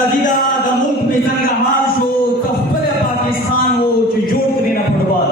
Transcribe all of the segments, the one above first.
ازادي دا د ملک په څنګه حال شو خپل پاکستان وو چې جوړ کړی نه فوټبال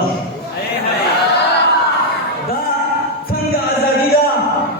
دا څنګه ازادي دا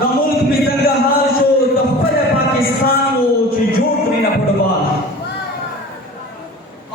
د ملک په څنګه حال شو خپل پاکستان وو چې جوړ کړی نه فوټبال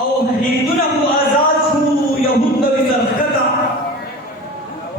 او هندونه مو آزاد شو يهود نو سرخکتا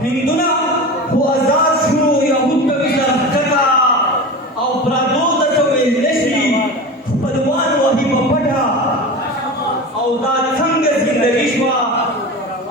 هندونه خو آزاد شو يهود نو سرخکتا او پرادو ته ویل نشي خپلوان وهي په پټه او دا څنګه زندگی شو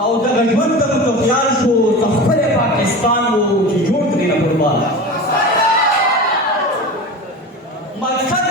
او دا ژوند ته مو خیال شو خپل پاکستان وو چې جوړ کړی نه فوټبال مقصد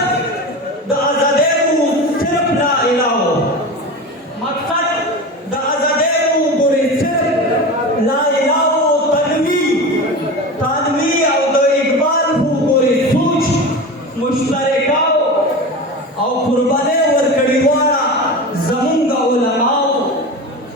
د آزادۍ وو صرف لا اله مقصد د آزادۍ وو ګورې صرف لا اله تنوی او د اقبال وو ګورې سوچ مشترکه او قرباني ورکړې واړه زمونږ علماو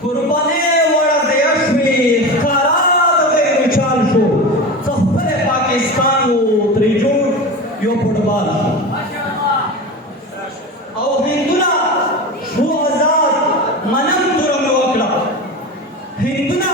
قرباني وړه د یشوي ښکارا د غیر چال شو خپل پاکستان وو ترې جوړ یو فوټبال او هندونه شو آزاد منم ترم وکړه هندونه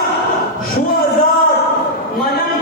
شو آزاد منم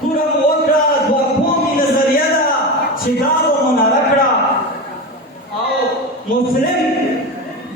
ترم وکړه دوه قومي نظریه ده چې دا به مناره کړه او مسلم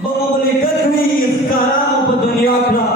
به مملکت وي ښکارا مو په دنیا کړه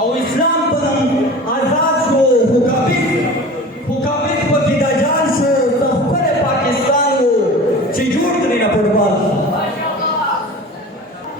او اسلام په نوم آزاد شو خو کابل پکې دجال شو خپل پاکستان وو چې جوړ کړی نه فوټبال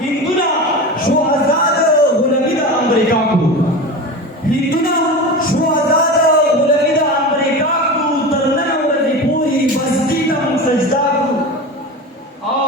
هندونه شو آزاد غلامي د امریکا کو هندونه شو آزاد غلامي د امریکا کو تر نن ورځې پورې بستی ته مو سجدا کو او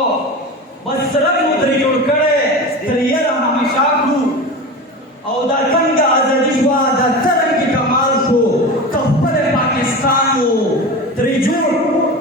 بس سرک مو ترې جوړ کړی تر یره همیشه کړو او دا څنګه ازادي شوه دا څرنګې کمال شو خپل پاکستان وو ترې جوړ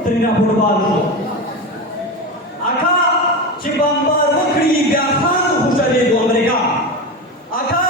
ترې نه فوټبال شو اکا چې بمبار وکړي بیا خان خوشحالېږو امریکا اکا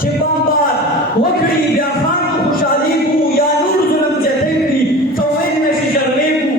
چې بمبار وکړي بیا خان خوشحالېږو یا نور ظلم زیاتی کړي څه ویل نه شي شرمېږو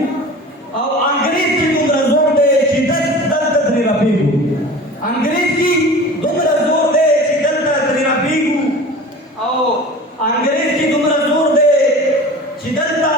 او انګریز کې دومره زور دی چې دلته ترې رپېږو انګریز کې دومره زور دی چې دلته ترې رپېږو او انګریز کې دومره زور دی چې دلته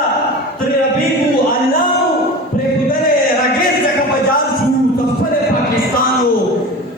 ترې رپېږو الله مو پرېښودلی رګېز څخه په جال شو خپل پاکستان وو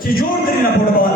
چې جوړ کړي نه فوټبال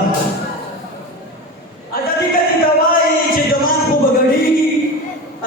ازادي کدي ته وایي چې ډمان خو به ګډېږي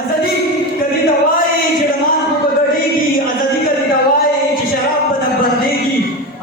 ازادي کدي ته وایي چې ډمان خو به ګډېږي ازادي کدي ته وایي چې شراب به نه بندېږي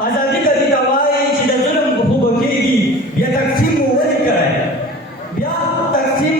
ازادي کدي ته وایي چې د ظلم خو به کېږي بیا تقسیم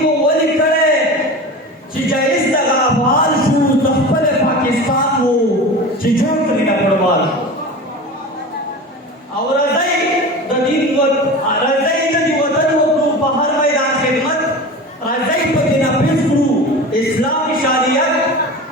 مو ولې کړی چې جایز دغه افعال شو خپل پاکستان وو چې جوړ کړي نه فوټبال او راځئ د دې وطن وکړو په هر میدان خدمت راځئ پکې نافذ کړو اسلام شریعت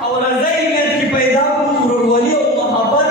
او راځئ منځ کې پیدا کړو ورورولي او محبت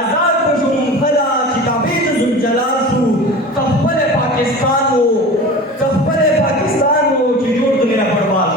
آزاد به شو مونږ چې تابع د ذوالجلال شو خپل پاکستان وو چې جوړ کړي نه فوټبال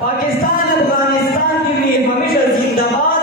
پاکستان افغانستان के लिए हमेशा जिंदाबाद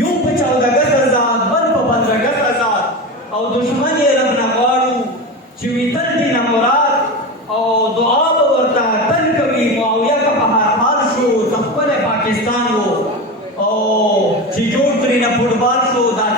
यूं पे 14 अगस्त आजाद बल पे 15 अगस्त आजाद और दुश्मन ये रब ना वाड़ू चिवितल दी ना मुराद और दुआ बवरता तन कभी मुआविया का बहार हाल शो खपले पाकिस्तान वो और चिजोड़ करी ना फुटबॉल शो दा